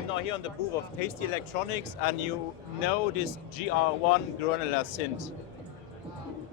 I'm now here on the booth of Tasty Electronics, and you know this GR1 Granular Synth.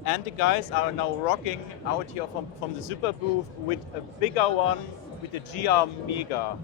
And the guys are now rocking out here from the Superbooth with a bigger one, with the GR Mega.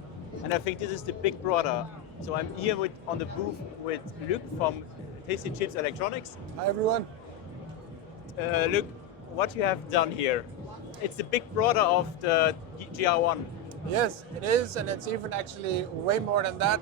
And I think this is the big brother. So I'm here on the booth with Luc from Tasty Chips Electronics. Hi everyone. Luc, what you have done here? It's the big brother of the GR1. Yes, it is, and it's even actually way more than that.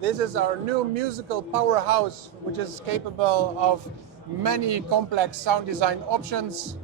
This is our new musical powerhouse, which is capable of many complex sound design options.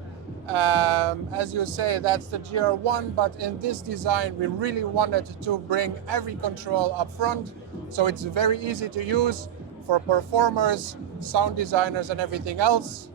As you say, that's the GR1, but in this design, we really wanted to bring every control up front, so it's very easy to use for performers, sound designers, and everything else.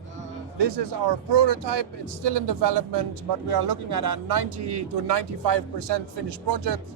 This is our prototype. It's still in development, but we are looking at a 90 to 95% finished project,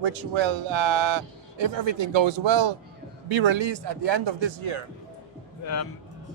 which will, if everything goes well, be released at the end of this year.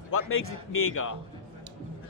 What makes it mega?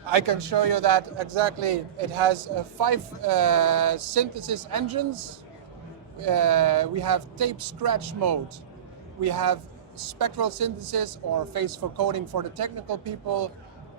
I can show you that exactly. It has 5 synthesis engines. We have tape scratch mode. We have spectral synthesis, or phase vocoding for the technical people.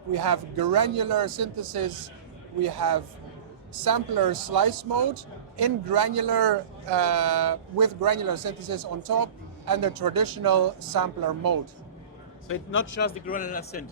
We have granular synthesis. We have sampler slice mode in granular with granular synthesis on top, and the traditional sampler mode. So it's not just the granular synth,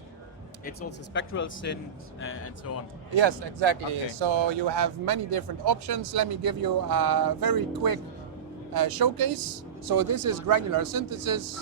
it's also spectral synth and so on. Yes, exactly. Okay. So you have many different options. Let me give you a very quick showcase. So this is granular synthesis.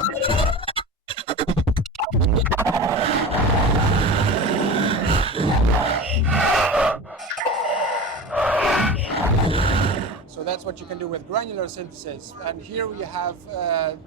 So that's what you can do with granular synthesis. And here we have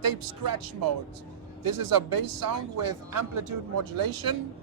tape scratch mode. This is a bass sound with amplitude modulation.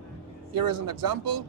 Here is an example.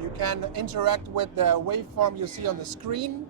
You can interact with the waveform you see on the screen.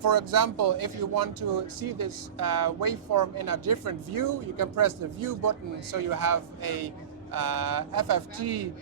For example, if you want to see this waveform in a different view, you can press the view button, so you have a FFT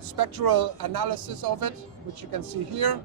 spectral analysis of it, which you can see here.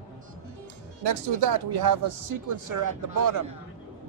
Next to that, we have a sequencer at the bottom,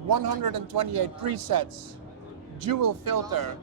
128 presets, dual filter,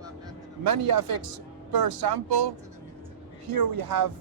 many FX per sample. Here we have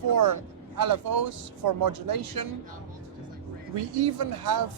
4 LFOs for modulation. We even have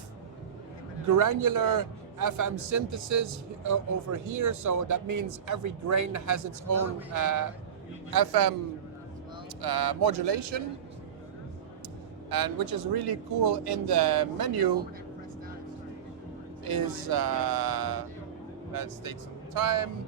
granular FM synthesis over here, so that means every grain has its own FM modulation, and which is really cool in the menu is, let's take some time.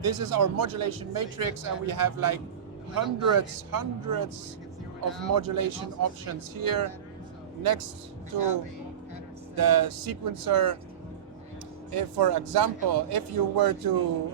This is our modulation matrix, and we have like hundreds of modulation options here next to the sequencer. If, for example, if you were to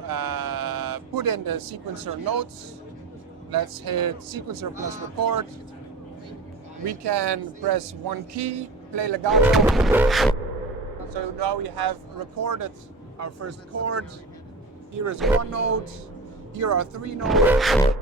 put in the sequencer notes, let's hit sequencer plus record. We can press one key, play legato. So now we have recorded our first chord. Here is 1 note. Here are 3 notes.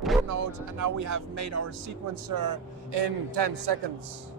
1 note, and now we have made our sequencer in 10 seconds.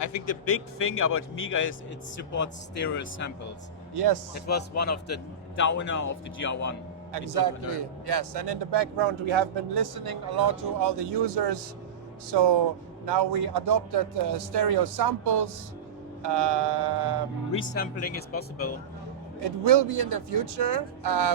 I think the big thing about Mega is it supports stereo samples. Yes. It was one of the downer of the GR1. Exactly, yes. And in the background, we have been listening a lot to all the users. So now we adopted stereo samples. Resampling is possible. It will be in the future.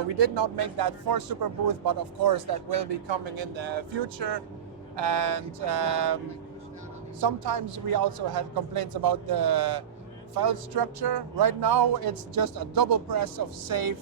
We did not make that for Superbooth, but of course that will be coming in the future. And sometimes we also had complaints about the file structure. Right now it's just a double press of save,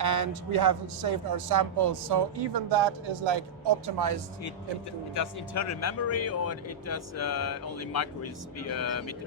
and we have saved our samples. So even that is like optimized. It does internal memory, or it does only micro USB with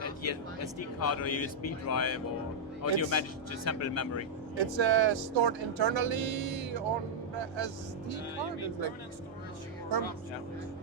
SD card or USB drive, or how do you manage to sample memory? It's stored internally on the SD card. It's like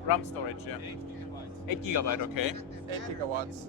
RAM storage, yeah. 8 gigabyte, okay. 8 gigawatts.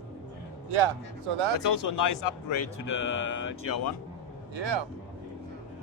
Yeah, so that's also a nice upgrade to the GR1. Yeah.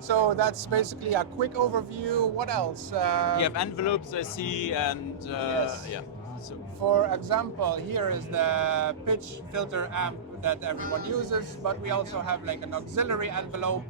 So that's basically a quick overview. What else? You have envelopes, I see, and Yes. yeah. So For example, here is the pitch filter amp that everyone uses, but we also have like an auxiliary envelope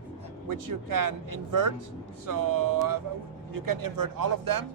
which you can invert. So you can invert all of them.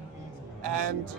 And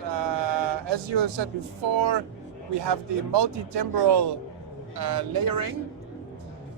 as you said before, we have the multi-timbral layering.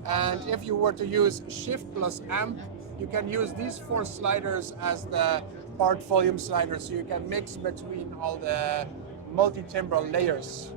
And if you were to use shift plus amp, you can use these 4 sliders as the part volume sliders, so you can mix between all the multi-timbral layers.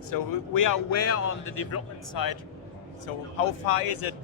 So we are where on the development side? So how far is it?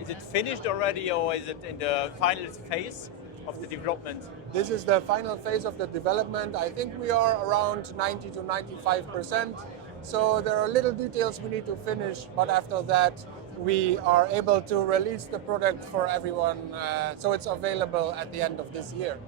Is it finished already, or is it in the final phase of the development? This is the final phase of the development. I think we are around 90 to 95%. So there are little details we need to finish, but after that, we are able to release the product for everyone. So it's available at the end of this year.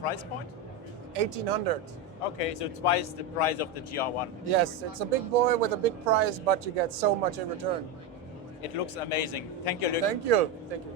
Price point? 1800. Okay, so twice the price of the GR1. Yes, it's a big boy with a big price, but you get so much in return. It looks amazing. Thank you, Luc. Thank you. Thank you.